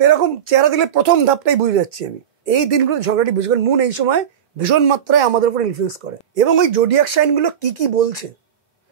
তো এরকম চেহারা দিলে প্রথম ধাপটাই বুঝে যাচ্ছি আমি। এই দিনগুলো ঝগড়াটি বেশি, কারণ মুন এই সময় ভীষণ মাত্রায় আমাদের উপর ইনফ্লুয়েন্স করে। এবং ওই জোডিয়াক সাইনগুলো কি কি বলছে,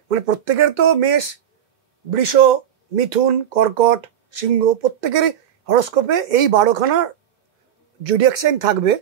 মানে প্রত্যেকের তো মেষ, বৃষ, মিথুন, কর্কট, সিংহ, প্রত্যেকেরই হরস্কোপে এই 12খানা জোডিয়াক সাইন থাকবে।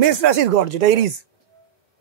মেষ রাশির ঘর যেটা এরিজ,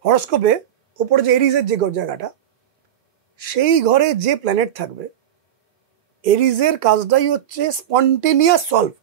হরস্কোপে ওপরে যে এরিজের যে জায়গাটা, সেই ঘরে যে প্ল্যানেট থাকবে, এরিজের কাজটাই হচ্ছে স্পন্টেনিয়াস সলভ।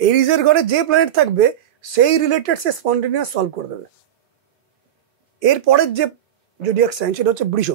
এরিজের ঘরে যে প্ল্যানেট থাকবে সেই রিলেটেড সে স্পন্টেনিয়াস সলভ করে দেবে। এরপরের যে জোডিয়াক সাইন সেটা হচ্ছে বৃষ,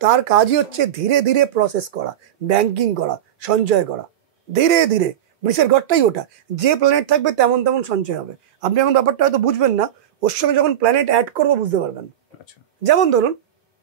তার কাজই হচ্ছে ধীরে ধীরে প্রসেস করা, ব্যাংকিং করা, সঞ্চয় করা, ধীরে ধীরে। বৃষের ঘরটাই ওটা, যে প্ল্যানেট থাকবে তেমন তেমন সঞ্চয় হবে। আপনি এখন ব্যাপারটা হয়তো বুঝবেন না, ওর সঙ্গে যখন প্ল্যানেট অ্যাড করবো বুঝতে পারবেন। যেমন ধরুন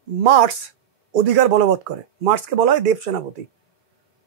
মার্স অধিকার বলবৎ করে, মার্সকে বলা হয় দেব সেনাপতি।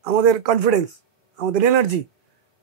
আমাদের কনফিডেন্স, আমাদের এনার্জি,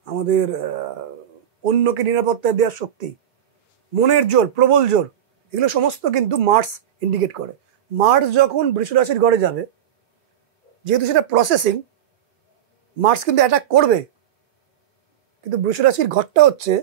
আমাদের অন্যকে নিরাপত্তা দেওয়ার শক্তি, মনের জোর, প্রবল জোর, এগুলো সমস্ত কিন্তু মার্স ইন্ডিকেট করে। মার্স যখন বৃষ রাশির ঘরে যাবে, যেহেতু সেটা প্রসেসিং, মার্স কিন্তু অ্যাটাক করবে, কিন্তু বৃষ রাশির ঘরটা হচ্ছে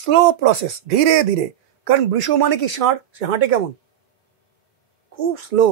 স্লো প্রসেস, ধীরে ধীরে। কারণ বৃষ মানে কি ষাঁড়, সে হাঁটে কেমন, খুব স্লো,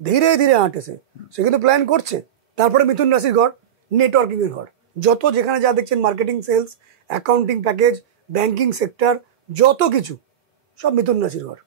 ধীরে ধীরে হাঁটে সে কিন্তু প্ল্যান করছে। তারপরে মিথুন রাশির ঘর নেটওয়ার্কিংয়ের ঘর, যত যেখানে যা দেখছেন marketing, sales, accounting, package, banking sector, যত কিছু সব মিথুন রাশির ঘর।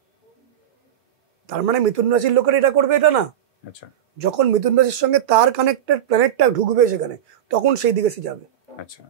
তার মানে মিথুন রাশির লোকের এটা করবে এটা না। আচ্ছা, যখন মিথুন রাশির সঙ্গে তার কানেক্টেড প্ল্যানেটটা ঢুকবে সেখানে, তখন সেই দিকে সে যাবে। আচ্ছা,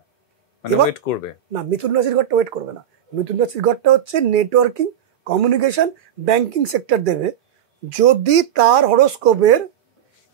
মানে ওয়েট করবে না, মিথুন রাশির ঘরটা ওয়েট করবে না। মিথুন রাশির ঘরটা হচ্ছে নেটওয়ার্কিং, কমিউনিকেশন, ব্যাংকিং সেক্টর দেবে, যদি তার হরোস্কোপের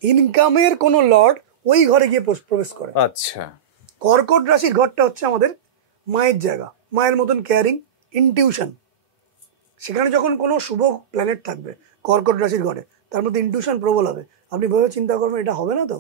ইনকামের কোনো লর্ড ওই ঘরে গিয়ে প্রবেশ করে। আচ্ছা, কর্কট রাশির ঘরটা হচ্ছে আমাদের মায়ের জায়গা, মায়ের মতন কেয়ারিং, ইনটিউশন। সেখানে যখন কোনো শুভ প্ল্যানেট থাকবে কর্কট রাশির ঘরে, তার মধ্যে ইনটিউশন প্রবল হবে। আপনি ভেবে চিন্তা করবেন এটা হবে না তো,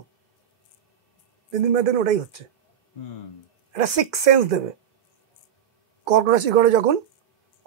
দিন দিন বাদে ওটাই হচ্ছে। একটা সিক্স সেন্স দেবে। কর্কট রাশির ঘরে যখন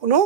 কোনো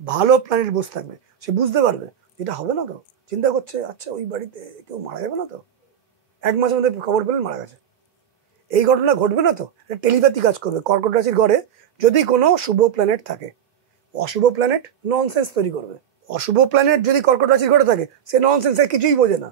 ভালো প্ল্যানেট বসে থাকবে, সে বুঝতে পারবে এটা হবে না তো, চিন্তা করছে আচ্ছা ওই বাড়িতে কেউ মারা যাবে না তো, 1 মাসের মধ্যে খবর পেলেন মারা গেছে, এই ঘটনা ঘটবে না তো। এটা টেলিপ্যাথি কাজ করবে। কর্কট রাশির ঘরে যদি কোনো শুভ প্ল্যানেট থাকে, অশুভ প্ল্যানেট ননসেন্স তৈরি করবে। অশুভ প্ল্যানেট যদি কর্কট রাশির ঘরে থাকে, সে ননসেন্স, সে কিছুই বোঝে না,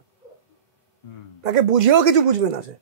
তাকে বুঝেও কিছু বুঝবে না, সে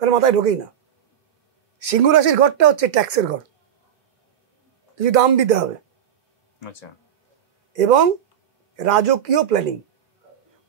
তার মাথায় ঢোকেই না। সিংহ রাশির ঘরটা হচ্ছে ট্যাক্সের ঘর, কিছু দাম দিতে হবে। আচ্ছা, এবং রাজকীয় প্ল্যানিং।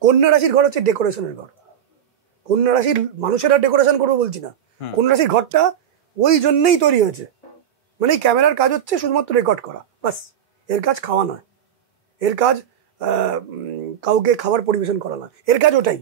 কন্যা রাশির ঘর হচ্ছে ডেকোরেশনের ঘর। কন্যা রাশির মানুষেরা ডেকোরেশন করবে বলছি না, কন্যা রাশির ঘরটা ওই জন্যই তৈরি হয়েছে। মানে এই ক্যামেরার কাজ হচ্ছে শুধুমাত্র রেকর্ড করা, বাস। এর কাজ খাওয়া নয়, এর কাজ কাউকে খাবার পরিবেশন করা নয়, এর কাজ ওটাই।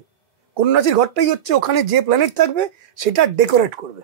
কন্যা রাশির ঘরটাই হচ্ছে ওখানে যে প্ল্যানেট থাকবে সেটা ডেকোরেট করবে।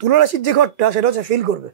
তুলা রাশির যে ঘরটা সেটা হচ্ছে ফিল করবে,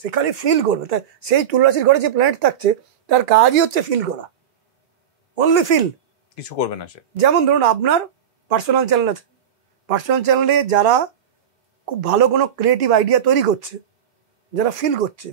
সে খালি ফিল করবে। তাই সেই তুলা রাশির ঘরে যে প্ল্যানেট থাকছে তার কাজই হচ্ছে ফিল করা, অনলি ফিল, কিছু করবে না সে। যেমন ধরুন আপনার পার্সোনাল চ্যানেল আছে, পার্সোনাল চ্যানেলে যারা খুব ভালো কোনো ক্রিয়েটিভ আইডিয়া তৈরি করছে, যারা ফিল করছে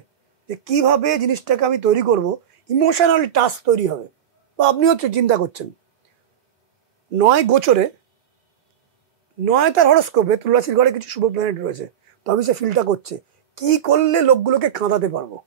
যে কীভাবে জিনিসটাকে আমি তৈরি করব, ইমোশনাল টাস্ক তৈরি হবে। বা আপনি হচ্ছে চিন্তা করছেন 9 গোচরে, 9 তার হরস্কোপে তুলাসীর ঘরে কিছু শুভ প্ল্যানেট রয়েছে, তবে সে ফিলটা করছে কি করলে লোকগুলোকে কাঁদাতে পারবো।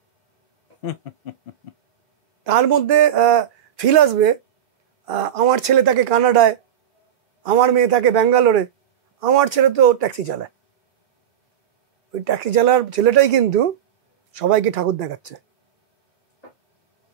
তার মধ্যে ফিল আসবে আমার ছেলে থাকে কানাডায়, আমার মেয়ে থাকে ব্যাঙ্গালোরে, আমার ছেলে তো ট্যাক্সি চালায়। ওই ট্যাক্সি চালার ছেলেটাই কিন্তু সবাইকে ঠাকুর দেখাচ্ছে।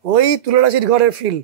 ওই তুলা রাশির ঘরের ফিল,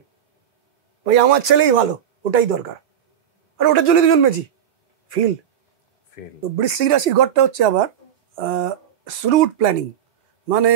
ওই আমার ছেলেই ভালো, ওটাই দরকার, আর ওটার জন্যই তো জন্মেছি, ফিল। তো বৃশ্চিক রাশির ঘরটা হচ্ছে আবার স্রুট প্ল্যানিং, মানে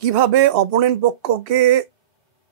কিভাবে অপোনেন্ট পক্ষকে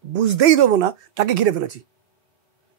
বুঝতেই দেবো না তাকে ঘিরে ফেলেছি।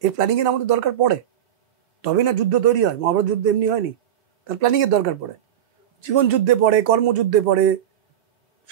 এই প্ল্যানিংয়ের আমাদের দরকার পড়ে, তবেই না যুদ্ধ তৈরি হয়। মহাভারত যুদ্ধ এমনি হয়নি, তার প্ল্যানিংয়ের দরকার পড়ে। জীবন যুদ্ধে পড়ে, কর্মযুদ্ধে পড়ে,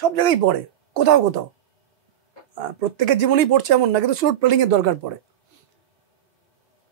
সব জায়গায় পড়ে, কোথাও কোথাও। প্রত্যেকের জীবনেই পড়ছে এমন না, কিন্তু স্রুট প্ল্যানিংয়ের দরকার পড়ে।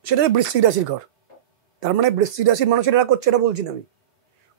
সেটা বৃশ্চিক রাশির ঘর। তার মানে বৃশ্চিক রাশির মানুষের এরা করছে এটা বলছি না আমি,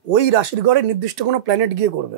ওই রাশির ঘরে নির্দিষ্ট কোনো প্ল্যানেট গিয়ে করবে।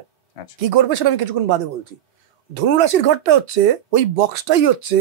কি করবে সেটা আমি কিছুক্ষণ বাদে বলছি। ধনুরাশির ঘরটা হচ্ছে ওই বক্সটাই হচ্ছে,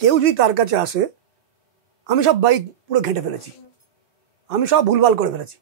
কেউ যদি তার কাছে আসে, আমি সব বাইক পুরো ঘেঁটে ফেলেছি, আমি সব ভুলভাল করে ফেলেছি,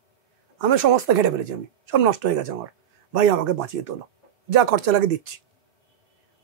আমি সমস্ত ঘেঁটে ফেলেছি, আমি সব নষ্ট হয়ে গেছে আমার, ভাই আমাকে বাঁচিয়ে তোলো, যা খরচা লাগে দিচ্ছি,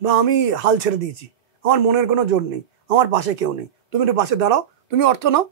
বা আমি হাল ছেড়ে দিয়েছি, আমার মনের কোনো জোর নেই, আমার পাশে কেউ নেই, তুমি একটু পাশে দাঁড়াও, তুমি অর্থ নাও।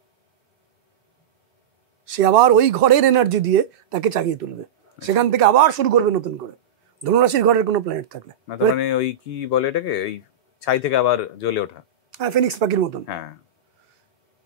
সে আবার ওই ঘরের এনার্জি দিয়ে তাকে চাগিয়ে তুলবে, সেখান থেকে আবার শুরু করবে নতুন করে। ধনুরাশির ঘরের কোনো প্ল্যানেট থাকলে, মানে ওই কি বলে এটাকে, ওই ছাই থেকে আবার জ্বলে ওঠা, হ্যাঁ, ফিনিক্স পাখির মতন। হ্যাঁ।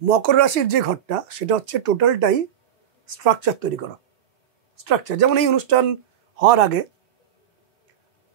মকর রাশির যে ঘরটা, সেটা হচ্ছে টোটালটাই স্ট্রাকচার তৈরি করা। স্ট্রাকচার যেমন এই অনুষ্ঠান হওয়ার আগে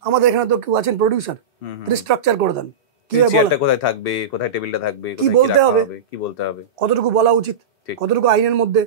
আমাদের এখানে তো কেউ আছেন প্রডিউসার, তিনি স্ট্রাকচার করে দেন, চেয়ারটা কোথায় থাকবে, কোথায় টেবিলটা থাকবে, কি বলতে হবে, কি বলতে হবে, কতটুকু বলা উচিত, কতটুকু আইনের মধ্যে,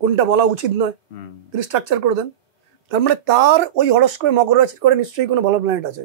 কোনটা বলা উচিত নয়, তিনি স্ট্রাকচার করে দেন। তার মানে তার ওই হরস্কোপে মকর রাশির করে নিশ্চয়ই কোনো ভালো প্ল্যানেট আছে,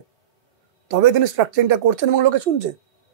তবে তিনি স্ট্রাকচারিংটা করছেন এবং লোকে শুনছে,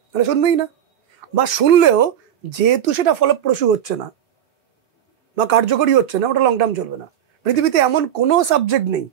তাহলে শুনবেই না। বা শুনলেও যেহেতু সেটা ফলপ্রসূ হচ্ছে না বা কার্যকরী হচ্ছে না, ওটা লং টার্ম চলবে না। পৃথিবীতে এমন কোনো সাবজেক্ট নেই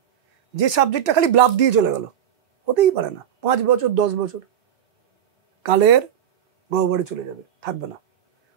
যে সাবজেক্টটা খালি ব্লাফ দিয়ে চলে গেল, হতেই পারে না। 5 বছর 10 বছর কালের গহ্বরে চলে যাবে, থাকবে না।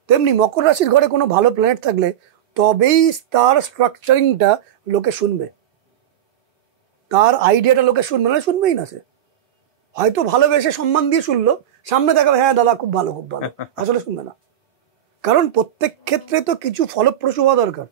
তেমনি মকর রাশির ঘরে কোনো ভালো প্ল্যানেট থাকলে তবেই তার স্ট্রাকচারিংটা লোকে শুনবে, তার আইডিয়াটা লোকে শুনবে না, শুনবেই না। সে হয়তো ভালোবেসে সম্মান দিয়ে শুনলো, সামনে দেখাবে হ্যাঁ দাদা খুব ভালো খুব ভালো, আসলে শুনবে না। কারণ প্রত্যেক ক্ষেত্রে তো কিছু ফলপ্রসূ হওয়া দরকার।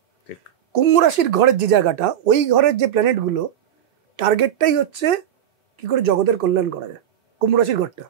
কুম্ভ রাশির ঘরের যে জায়গাটা, ওই ঘরের যে প্ল্যানেটগুলো টার্গেটটাই হচ্ছে কি করে জগতের কল্যাণ করা যায়। কুম্ভ রাশির ঘরটা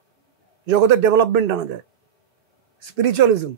জগতের ডেভেলপমেন্ট আনা যায়, স্পিরিচুয়ালিজম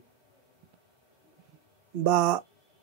বা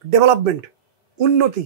ডেভেলপমেন্ট, উন্নতি,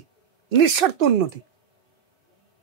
নিঃস্বার্থ উন্নতি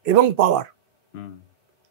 এবং পাওয়ার।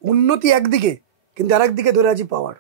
উন্নতি একদিকে, কিন্তু আর একদিকে ধরে আছি পাওয়ার।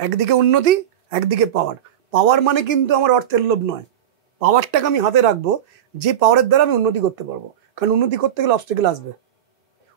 একদিকে উন্নতি, একদিকে পাওয়ার। পাওয়ার মানে কিন্তু আমার অর্থের লোভ নয়, পাওয়ারটাকে আমি হাতে রাখবো যে পাওয়ারের দ্বারা আমি উন্নতি করতে পারবো। কারণ উন্নতি করতে গেলে অবস্টাকেল আসবে।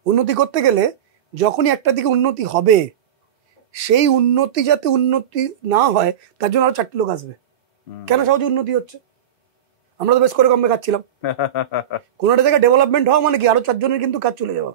উন্নতি করতে গেলে যখনই একটা দিকে উন্নতি হবে, সেই উন্নতি যাতে উন্নতি না হয় তার জন্য আরো 4টে লোক আসবে। কেন সহজে উন্নতি হচ্ছে? আমরা তো বেশ করে কমে খাচ্ছিলাম। কোনো একটা জায়গায় ডেভেলপমেন্ট হওয়া মানে কি আরো 4 জনের কিন্তু কাজ চলে যাওয়া।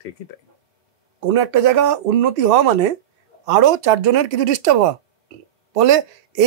ঠিকই তাই। কোনো একটা জায়গা উন্নতি হওয়া মানে আরো 4 জনের কিছু ডিস্টার্ব হওয়া। ফলে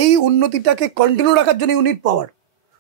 এই উন্নতিটাকে কন্টিনিউ রাখার জন্য ইউনিট পাওয়ার।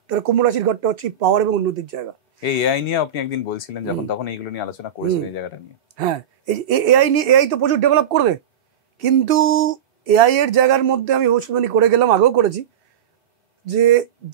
তার কুম্ভ রাশির ঘরটা হচ্ছে পাওয়ার এবং উন্নতির জায়গা। এই এআই নিয়ে আপনি একদিন বলছিলেন যখন, তখন এইগুলো নিয়ে আলোচনা করেছিলেন, এই জায়গাটা নিয়ে। হ্যাঁ, এআই নিয়ে, এআই তো প্রচুর ডেভেলপ করবে, কিন্তু এআই এর জায়গার মধ্যে আমি ভবিষ্যৎবাণী করে গেলাম, আগেও করেছি, যে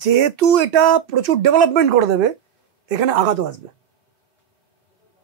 যেহেতু এটা প্রচুর ডেভেলপমেন্ট করে দেবে, এখানে আঘাতও আসবে।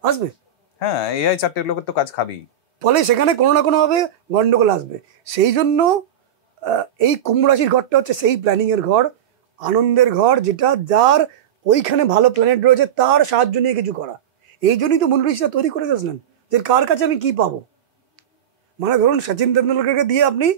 আসবে, হ্যাঁ, এআই 4টে লোকের তো কাজ খাবেই। ফলে সেখানে কোনো না কোনোভাবে গন্ডগোল আসবে। সেই জন্য এই কুম্ভ রাশির ঘরটা হচ্ছে সেই প্ল্যানিংয়ের ঘর, আনন্দের ঘর, যেটা যার ওইখানে ভালো প্ল্যানেট রয়েছে তার সাহায্য নিয়ে কিছু করা। এই জন্যই তো মূল ঋষিরা তৈরি করে গেছিলেন যে কার কাছে আমি কি পাবো। মানে ধরুন সচিন তেন্ডুলকরকে দিয়ে আপনি,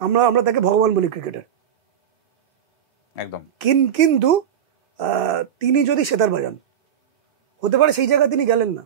আমরা তাকে ভগবান বলি ক্রিকেটের, একদম। কিন্তু তিনি যদি সেতার বাজান, হতে পারে সেই জায়গায় তিনি গেলেন না।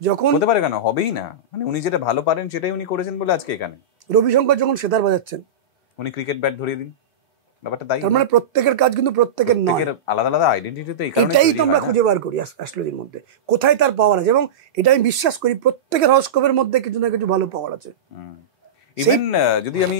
যখন হতে পারে কেন, হবেই না। মানে উনি যেটা ভালো পারেন সেটাই উনি করেছেন বলে আজকে এখানে। রবিশঙ্কর যখন সেতার বাজাচ্ছেন, উনি ক্রিকেট ব্যাট ধরিয়ে দিন, ব্যাপারটা তাই। তার মানে প্রত্যেকের কাজ কিন্তু প্রত্যেকের নয়, আলাদা আলাদা আইডেন্টিটি তো এই কারণে এটাই তো আমরা খুঁজে বার করি অ্যাস্ট্রোলজির মধ্যে কোথায় তার পাওয়ার আছে, এবং এটা আমি বিশ্বাস করি প্রত্যেকের হরস্কোপের মধ্যে কিছু না কিছু ভালো পাওয়ার আছে। ইভেন যদি আমি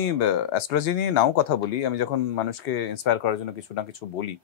অ্যাস্ট্রোলজি নিয়ে নাও কথা বলি, আমি যখন মানুষকে ইন্সপায়ার করার জন্য কিছু না কিছু বলি,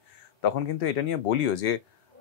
তখন কিন্তু এটা নিয়ে বলিও যে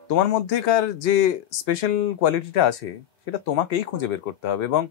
তোমার মধ্যেকার যে স্পেশাল কোয়ালিটিটা আছে সেটা তোমাকেই খুঁজে বের করতে হবে, এবং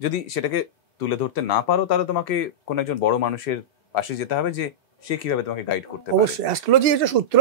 যদি সেটাকে তুলে ধরতে না পারো তাহলে তোমাকে কোনো একজন বড় মানুষের পাশে যেতে হবে যে সে কিভাবে তোমাকে গাইড করতে পারে। অবশ্যই অ্যাস্ট্রোলজি এটা সূত্র,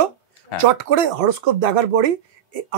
চট করে হরস্কোপ দেখার পরই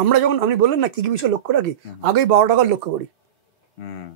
আমরা যখন, আপনি বললেন না কি কি বিষয় লক্ষ্য রাখি, আগেই 12টা ঘর লক্ষ্য করি,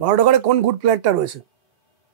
12টা ঘরে কোন গুড প্ল্যানেটটা রয়েছে।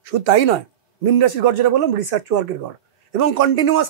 শুধু তাই নয়, মীন রাশির ঘর যেটা বললাম রিসার্চ ওয়ার্কের ঘর, এবং কন্টিনিউয়াস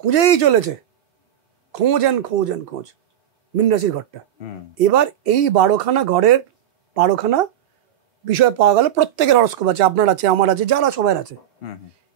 খুঁজেই চলেছে, খোঁজ মীন রাশির ঘরটা। এবার এই 12খানা ঘরের 12খানা বিষয় পাওয়া গেল, প্রত্যেকের হরস্কোপ আছে, আপনার আছে, আমার আছে, যারা সবার আছে।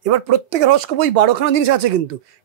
এবার প্রত্যেকের হরস্কোপ ওই 12খানা জিনিস আছে,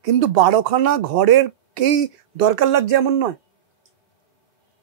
কিন্তু 12খানা ঘরেরকেই দরকার লাগছে এমন নয়,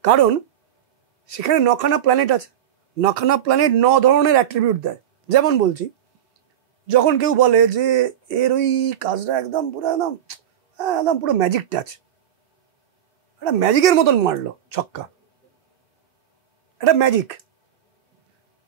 কারণ সেখানে 9খানা প্ল্যানেট আছে। 9খানা প্ল্যানেট 9 ধরনের অ্যাট্রিবিউট দেয়। যেমন বলছি, যখন কেউ বলে যে এর ওই কাজটা একদম পুরো ম্যাজিক টাচ, একটা ম্যাজিকের মতন মারলো ছক্কা, একটা ম্যাজিক,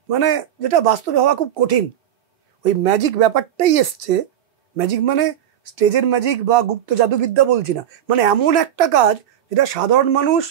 মানে যেটা বাস্তবে হওয়া খুব কঠিন, ওই ম্যাজিক ব্যাপারটাই এসছে। ম্যাজিক মানে স্টেজের ম্যাজিক বা গুপ্ত জাদুবিদ্যা বলছি না, মানে এমন একটা কাজ যেটা সাধারণ মানুষ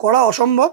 করা অসম্ভব,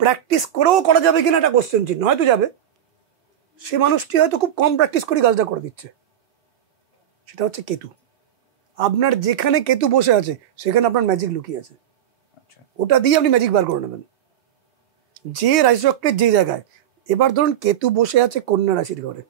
প্র্যাকটিস করেও করা যাবে কিনা একটা কোশ্চেন চিহ্ন, হয়তো যাবে, সে মানুষটি হয়তো খুব কম প্র্যাকটিস করে কাজটা করে দিচ্ছে। সেটা হচ্ছে কেতু। আপনার যেখানে কেতু বসে আছে সেখানে আপনার ম্যাজিক লুকিয়ে আছে, আচ্ছা, ওটা দিয়ে আপনি ম্যাজিক বার করে নেবেন যে রাশিচক্রের যে জায়গায়। এবার ধরুন কেতু বসে আছে কন্যা রাশির ঘরে।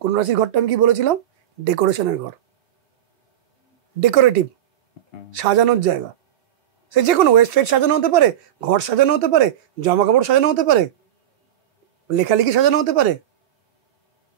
কন্যা রাশির ঘরটা আমি কি বলেছিলাম? ডেকোরেশনের ঘর, ডেকোরেটিভ, সাজানোর জায়গা। সে যে কোনো ওয়েবসাইট সাজানো হতে পারে, ঘর সাজানো হতে পারে, জামা কাপড় সাজানো হতে পারে, লেখালেখি সাজানো হতে পারে,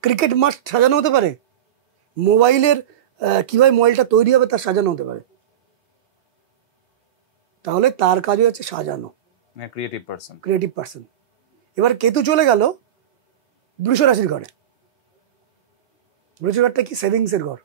ক্রিকেট মাঠ সাজানো হতে পারে, মোবাইলের কীভাবে মোবাইলটা তৈরি হবে তার সাজানো হতে পারে। তাহলে তার কাজই হচ্ছে সাজানো, ক্রিয়েটিভ পারসন। Creative person. এবার কেতু চলে গেল বৃষ রাশির ঘরে। বৃষ ঘরটা কি? সেভিংসের ঘর,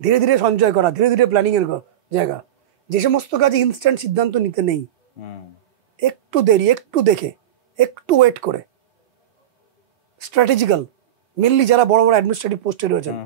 ধীরে ধীরে সঞ্চয় করা, ধীরে ধীরে প্ল্যানিংয়ের জায়গা। যে সমস্ত কাজে ইনস্ট্যান্ট সিদ্ধান্ত নিতে নেই, একটু দেরি, একটু দেখে, একটু ওয়েট করে, স্ট্র্যাটেজিক্যাল। মেনলি যারা বড় বড় অ্যাডমিনিস্ট্রেটিভ পোস্টে রয়েছেন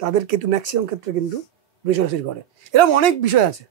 তাদের কিন্তু ম্যাক্সিমাম ক্ষেত্রে কিন্তু বৃষ রাশির ঘরে। এরকম অনেক বিষয় আছে।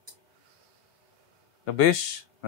বেশ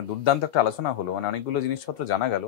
দুর্দান্ত একটা আলোচনা হলো, মানে অনেকগুলো জিনিসপত্র জানা গেল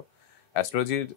অ্যাস্ট্রোলজির।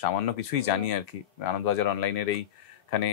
সামান্য কিছুই জানি আর কি, আনন্দবাজার অনলাইনের এইখানে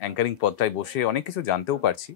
অ্যাঙ্কারিং পদটায় বসে অনেক কিছু জানতেও পারছি।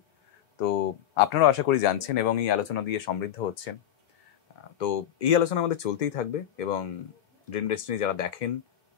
তো আপনারাও আশা করি জানছেন এবং এই আলোচনা দিয়ে সমৃদ্ধ হচ্ছেন। তো এই আলোচনা আমাদের চলতেই থাকবে এবং ড্রিম ডেস্টিনি যারা দেখেন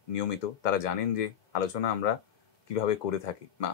নিয়মিত তারা জানেন যে আলোচনা আমরা কিভাবে করে থাকি, না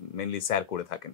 মেনলি স্যার করে থাকেন।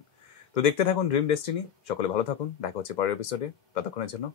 তো দেখতে থাকুন ড্রিম ডেস্টিনি। সকলে ভালো থাকুন, দেখা হচ্ছে পরের এপিসোডে। ততক্ষণের জন্য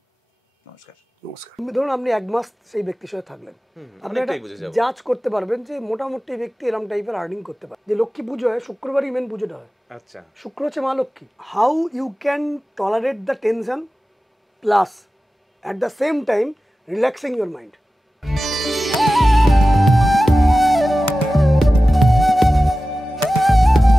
নমস্কার। নমস্কার। ধরুন আপনি এক মাস সেই ব্যক্তির সাথে থাকলেন, আপনি জাজ করতে পারবেন যে মোটামুটি এই ব্যক্তি এরকম টাইপের আর্নিং করতে পারে। যে লক্ষ্মী পুজো হয় শুক্রবারই মেন পুজোটা হয়। আচ্ছা, শুক্র হচ্ছে মা Lakshmi. How you can tolerate the tension plus at the same time relaxing your mind.